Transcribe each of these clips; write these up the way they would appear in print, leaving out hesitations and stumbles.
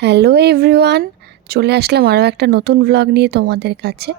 Hello everyone, চলে আসলাম আরও একটা নতুন ব্লগ নিয়ে তোমাদের কাছে।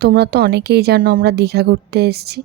তোমরা তো অনেকেই জানো আমরা দীঘা ঘুরতে এসেছি।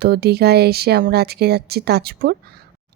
তো দীঘায় এসে আমরা আজকে যাচ্ছি তাজপুর।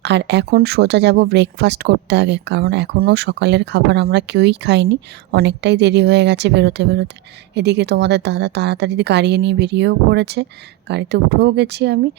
আর এখন সোজা যাব ব্রেকফাস্ট করতে আগে, কারণ এখনও সকালের খাবার আমরা কেউই খাইনি। অনেকটাই দেরি হয়ে গেছে বেরোতে বেরোতে। এদিকে তোমাদের দাদা তাড়াতাড়ি গাড়ি নিয়ে বেরিয়েও পড়েছে, গাড়িতে উঠেও গেছি আমি।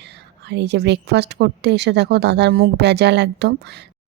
আর এই যে ব্রেকফাস্ট করতে এসে দেখো দাদার মুখ বেজাল একদম,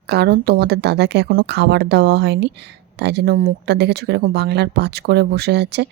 কারণ তোমাদের দাদাকে এখনও খাবার দেওয়া হয়নি। তাই জন্য মুখটা দেখেছো কীরকম বাংলার পাঁচ করে বসে আছে।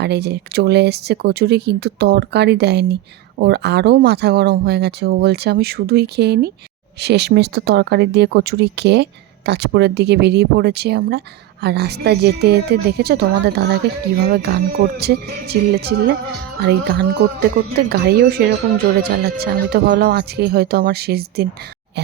আর এই যে চলে এসছে কচুরি, কিন্তু তরকারি দেয়নি। ওর আরও মাথা গরম হয়ে গেছে, ও বলছে আমি শুধুই খেয়ে নিই। শেষমেশ তো তরকারি দিয়ে কচুরি খেয়ে তাজপুরের দিকে বেরিয়ে পড়েছি আমরা। আর রাস্তায় যেতে যেতে দেখেছো তোমাদের দাদাকে কিভাবে গান করছে চিল্লে চিল্লে। আর এই গান করতে করতে গাড়িও সেরকম জোরে চালাচ্ছে। আমি তো ভাবলাম আজকেই হয়তো আমার শেষ দিন।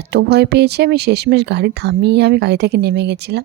এত ভয় পেয়েছি আমি, শেষমেশ গাড়ি থামিয়ে আমি গাড়ি থেকে নেমে গেছিলাম।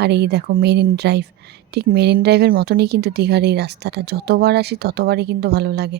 আর এই দেখো মেরিন ড্রাইভ, ঠিক মেরিন ড্রাইভের মতনই কিন্তু দীঘার এই রাস্তাটা। যতবার আসি ততবারই কিন্তু ভালো লাগে।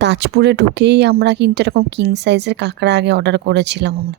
তাজপুরে ঢুকেই আমরা কিন্তু এরকম কিং সাইজের কাঁকড়া আগে অর্ডার করেছিলাম আমরা।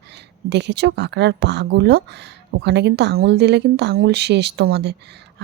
দেখেছো কাঁকড়ার পাগুলো, ওখানে কিন্তু আঙুল দিলে কিন্তু আঙুল শেষ তোমাদের।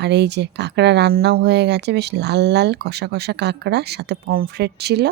আর এই যে কাঁকড়া রান্নাও হয়ে গেছে, বেশ লাল লাল কষা কষা কাঁকড়া, সাথে পমফ্রেট ছিল।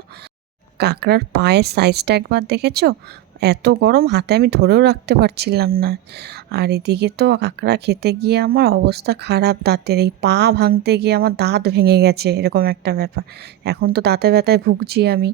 কাঁকড়ার পায়ের সাইজটা একবার দেখেছো? এত গরম, হাতে আমি ধরেও রাখতে পারছিলাম না। আর এদিকে তো কাঁকড়া খেতে গিয়ে আমার অবস্থা খারাপ, দাঁতের এই পা ভাঙতে গিয়ে আমার দাঁত ভেঙে গেছে, এরকম একটা ব্যাপার। এখন তো দাঁতে ব্যথায় ভুগছি আমি।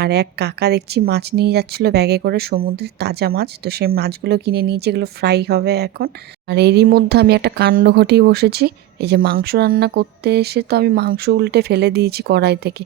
আর এক কাকা দেখছি মাছ নিয়ে যাচ্ছিলো ব্যাগে করে, সমুদ্রের তাজা মাছ। তো সেই মাছগুলো কিনে নিয়েছি, এগুলো ফ্রাই হবে এখন। আর এরই মধ্যে আমি একটা কাণ্ড ঘটিয়ে বসেছি। এই যে মাংস রান্না করতে এসে তো আমি মাংস উল্টে ফেলে দিয়েছি কড়াই থেকে।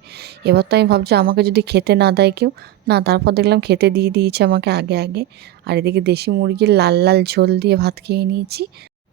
এবার তো আমি ভাবছি আমাকে যদি খেতে না দেয় কেউ, না তারপর দেখলাম খেতে দিয়ে দিয়েছে আমাকে আগে আগে। আর এদিকে দেশি মুরগির লাল লাল ঝোল দিয়ে ভাত খেয়ে নিয়েছি,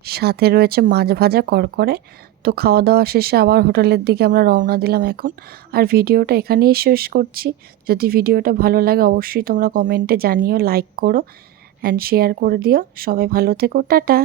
সাথে রয়েছে মাছ ভাজা করকরে। তো খাওয়া দাওয়া শেষে আবার হোটেলের দিকে আমরা রওনা দিলাম এখন। আর ভিডিওটা এখানেই শেষ করছি। যদি ভিডিওটা ভালো লাগে অবশ্যই তোমরা কমেন্টে জানিও, লাইক করো অ্যান্ড শেয়ার করে দিও। সবাই ভালো থেকো, টাটা।